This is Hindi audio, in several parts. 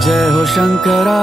जय हो शंकरा,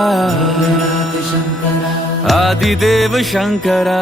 आदिदेव शंकरा।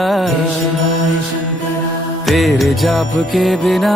तेरे जाप के बिना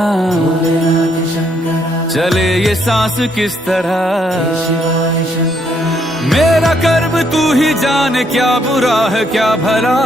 चले ये सांस किस तरह। मेरा कर्म तू ही जाने, क्या बुरा है क्या भला।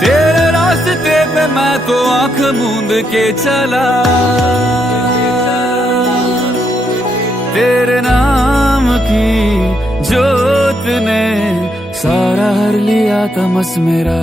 तेरे रास्ते पे मैं तो आंख मूंद के चला। तेरे नाम की जोत ने सारा हर लिया तमस मेरा।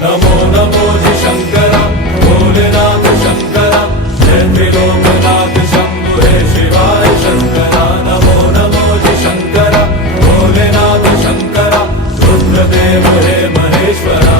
नमो नमो जी शंकरा, भोलेनाथ शंकरा, जय त्रिलोकनाथ शंभु हे शिवाय शंकरा। नमो नमो जी शंकरा, भोलेनाथ शंकरा, रुद्रदेव हे महेश्वरा।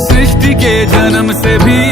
सृष्टि के जन्म से भी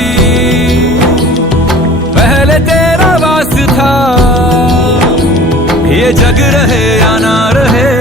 पहले तेरा वास था। ये जग रहे या ना रहे,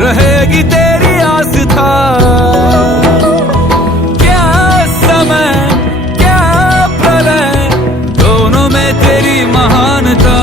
रहेगी तेरी आस था। क्या समय क्या प्रलय, दोनों में तेरी महानता,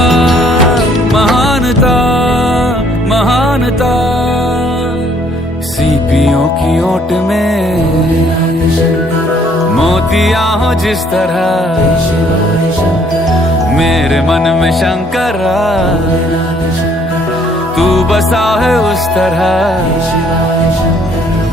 महानता, महानता। सीपियों की ओट में मोतियां हो जिस तरह, मेरे मन में शंकरा तू बसा है उस तरह।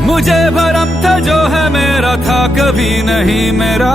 मुझे भरम था जो है मेरा था कभी नहीं मेरा।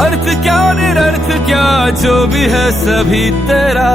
अर्थ क्या निरर्थ क्या जो भी है सभी तेरा।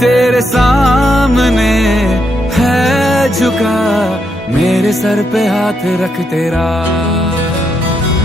तेरे सामने है झुका मेरे सर पे हाथ रख तेरा।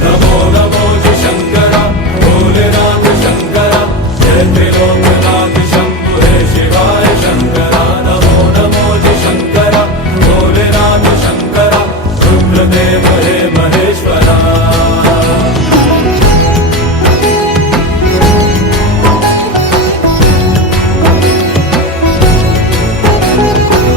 नमो नमो जी शंकरा, भोलेनाथ शंकरा, जय त्रिलोकनाथ शंभु हे शिवाय शंकरा। नमो नमो जी शंकरा, भोलेनाथ शंकरा, रुद्रदेव हे महेश्वरा।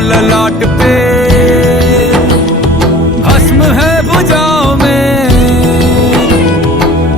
ललाट पे भस्म है भुजाओं में,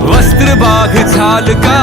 वस्त्र बाघ छाल का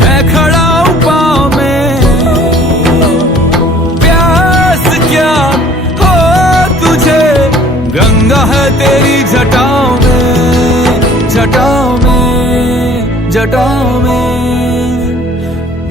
है खड़ा पाँव में। प्यास क्या हो तुझे, गंगा है तेरी जटाओं में, जटाओं में, जटाओं में।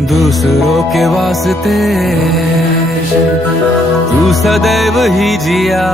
दूसरों के वास्ते तू सदैव ही जिया,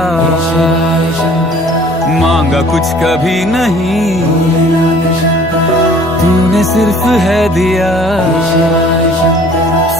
मांगा कुछ कभी नहीं, तूने सिर्फ है दिया।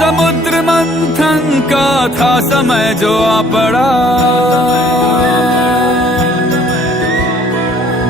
समुद्र मंथन का था समय जो आ पड़ा,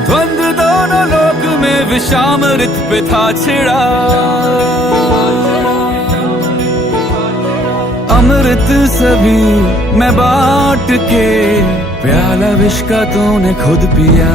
द्वंद्व दोनों लोक में विषामृत पे था छिड़ा। अमृत सभी मैं बांट के, प्याला विष का तूने खुद पिया।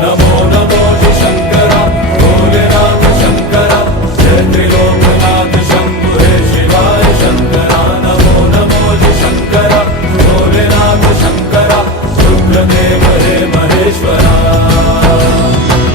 नमो नमो जी शंकरा, भोलेनाथ शंकरा, जय त्रिलोकनाथ शंभु हे शिवाय शंकरा। नमो नमो जी शंकरा, भोलेनाथ शंकरा, रुद्रदेव हे महेश्वरा।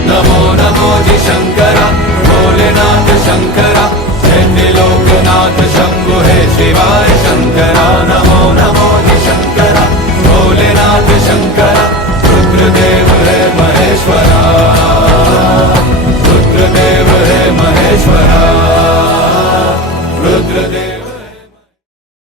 नमो नमो जी शंकरा, भोलेनाथ शंकरा, जय त्रिलोकनाथ शंभु हे शिवाय शंकरा।